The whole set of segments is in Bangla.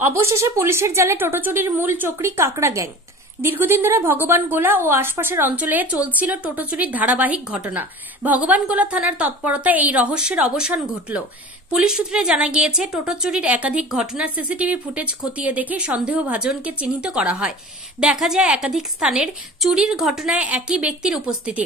অবশেষে পুলিশের জালে টোটো চুরির মূল চক্রী কাকড়া গ্যাং। দীর্ঘদিন ধরে ভগবানগোলা ও আশপাশের অঞ্চলে চলছিল টোটো চুরির ধারাবাহিক ঘটনা। ভগবানগোলা থানার তৎপরতায় এই রহস্যের অবসান ঘটল। পুলিশ সূত্রে জানা গিয়েছে, টোটো চুরির একাধিক ঘটনার সিসিটিভি ফুটেজ খতিয়ে দেখে সন্দেহভাজনকে চিহ্নিত করা হয়। দেখা যায় একাধিক স্থানের চুরির ঘটনায় একই ব্যক্তির উপস্থিতি।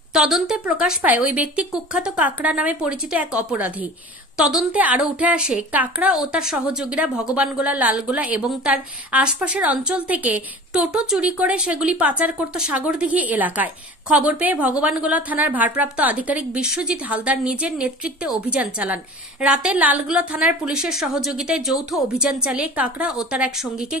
তদন্তে প্রকাশ পায় ওই ব্যক্তি কুখ্যাত কাকড়া নামে পরিচিত এক অপরাধী। তদন্তে আরো উঠে আসে, কাকড়া ও তার সহযোগীরা ভগবানগোলা, লালগোলা এবং তার আশপাশের অঞ্চল থেকে টোটো চুরি করে সেগুলি পাচার করত সাগরদিঘি এলাকায়। খবর পেয়ে ভগবানগোলা থানার ভারপ্রাপ্ত আধিকারিক বিশ্বজিৎ হালদার নিজের নেতৃত্বে অভিযান চালান। রাতে লালগোলা থানার পুলিশের সহযোগিতায় যৌথ অভিযান চালিয়ে কাকড়া ও তার এক সঙ্গীকে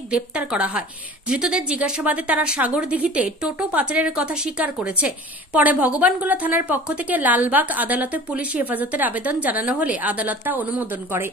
গ্রেপ্তার করা হয়। ধৃতদের জিজ্ঞাসাবাদে তারা সাগরদিঘিতে টোটো পাচারের কথা স্বীকার করেছে। পরে ভগবানগোলা থানার পক্ষ থেকে লালবাগ আদালতে পুলিশি হেফাজতের আবেদন জানানো হলে আদালত তা অনুমোদন করে।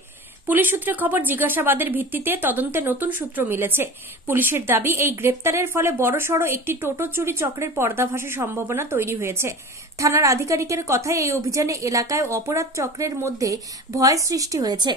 পুলিশ সূত্রে খবর, জিজ্ঞাসাবাদের ভিত্তিতে তদন্তে নতুন সূত্র মিলেছে। পুলিশের দাবি, এই গ্রেপ্তারের ফলে বড়সড় একটি টোটো চুরি চক্রের পর্দাফাঁসের সম্ভাবনা তৈরি হয়েছে। থানার আধিকারিকের কথায়, এই অভিযানে এলাকায় অপরাধ চক্রের মধ্যে ভয় সৃষ্টি হয়েছে।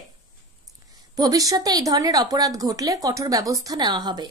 ভবিষ্যতে এই ধরনের অপরাধ ঘটলে কঠোর ব্যবস্থা নেওয়া হবে।